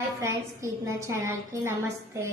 Hi friends, కీర్తన ఛానల్కి నమస్తే.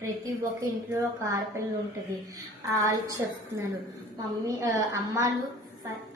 ప్రతి ఒక్క ఇంట్లో ఒక ఆడపిల్ల ఉంటుంది. వాళ్ళు చెప్తున్నాను, మమ్మీ అమ్మాలు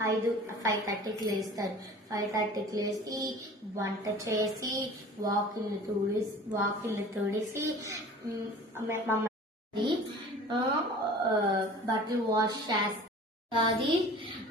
5:30కి లేస్తారు. 5:30కి లేచి వంట చేసి వాకిళ్ళు తుడిసి మమ్మల్ని బట్టలు వాష్ చేస్తుంది,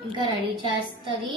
ఇంకా రెడీ చేస్తుంది,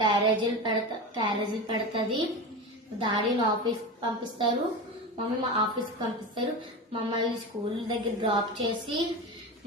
క్యారేజీలు పెడుతుంది. డాడీని ఆఫీస్కి పంపిస్తారు, మమ్మీ మా ఆఫీస్కి పంపిస్తారు. మమ్మల్ని స్కూల్ దగ్గర డ్రాప్ చేసి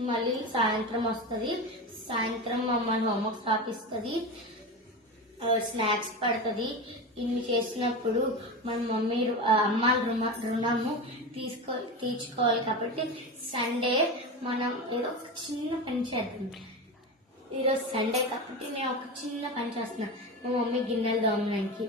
మళ్ళీ సాయంత్రం వస్తుంది. సాయంత్రం మమ్మల్ని హోంవర్క్స్ రాపిస్తుంది, స్నాక్స్ పెడుతుంది. ఇన్ని చేసినప్పుడు మన మమ్మీ అమ్మ రుణము తీర్చుకోవాలి. కాబట్టి సండే మనం ఏదో ఒక చిన్న పని చేద్దాం. ఈరోజు సండే కాబట్టి నేను ఒక చిన్న పని చేస్తున్నా. మా మమ్మీ గిన్నెలు తోమడానికి.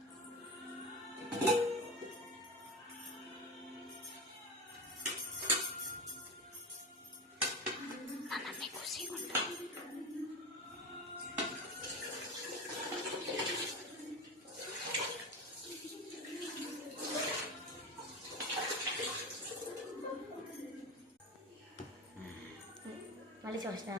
మళ్ళీ చూస్తాను.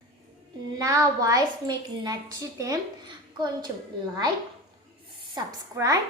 నా వాయిస్ మీకు నచ్చితే కొంచెం లైక్, సబ్స్క్రైబ్,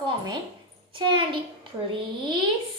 కామెంట్ చేయండి ప్లీజ్.